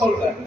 சொல்றேன்,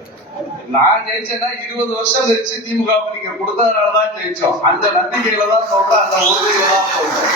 நான் ஜெயிச்சேன்னா 20 வருஷம் கழிச்சு திமுக நீங்க கொடுத்ததுனாலதான் ஜெயிச்சோம். அந்த நம்பிக்கையில தான் சொல்றேன், அந்த உறுதியில தான் சொல்றேன்.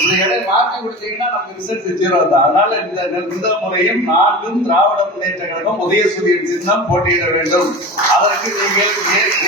இந்த இடையை மாற்றி கொடுத்தீங்கன்னா நமக்கு ரிசல்ட் ஜீரோ தான். அதனால இந்த முறையும் நான்கும் திராவிட முன்னேற்ற கழகம் உதயசூரியன் சின்னம் போட்டியிட வேண்டும். அதற்கு நீங்கள்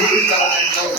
உறுதி தர வேண்டும்.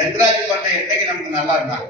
ரெங்கராஜ் பண்ண என்னைக்கு நமக்கு நல்லா இருந்தாங்க.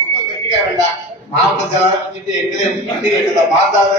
ரொம்ப கட்டிக்க வேண்டாம். மாவட்ட செயலாளர் எங்களை மாதாவே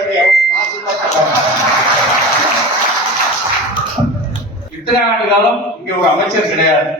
இத்தனை ஆண்டு காலம் இங்க ஒரு அமைச்சர் கிடையாது.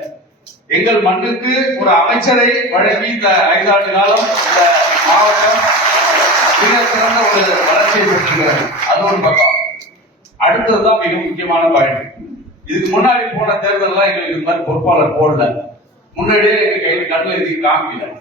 எங்கள் மண்ணுக்கு ஒரு அமைச்சரை வழங்கி இந்த 5 ஆண்டு காலம் இந்த மாவட்டம் மிக சிறந்த ஒரு வளர்ச்சியை பெற்றிருக்கிறது. அது ஒரு பக்கம். அடுத்ததுதான் மிக முக்கியமான பாயிண்ட். இதுக்கு முன்னாடி போன தேர்தல் எங்களுக்கு இந்த மாதிரி பொறுப்பாளர் போடல. முன்னாடியே எங்க கையில் கண்ணில் எழுதி காமிக்கல.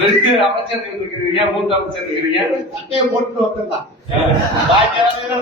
2 அமைச்சர்கள் இருக்கிறீங்க, 3 அமைச்சர் இருக்கிறீங்க. சட்டையை போட்டு வந்துடலாம்.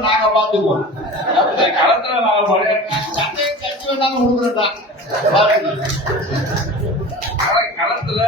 நாங்க பாத்துக்குவோம். களத்துல நாங்க சட்டையை கட்டி வந்தாங்க கொடுக்குறதா. களத்துல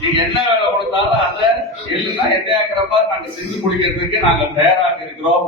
நீங்க என்ன வேலை கொடுத்தாலும் அதை எல்லாம் எட்டையாக்கிற மாதிரி நாங்க செஞ்சு முடிக்கிறதுக்கு நாங்க தயாராக இருக்கிறோம்.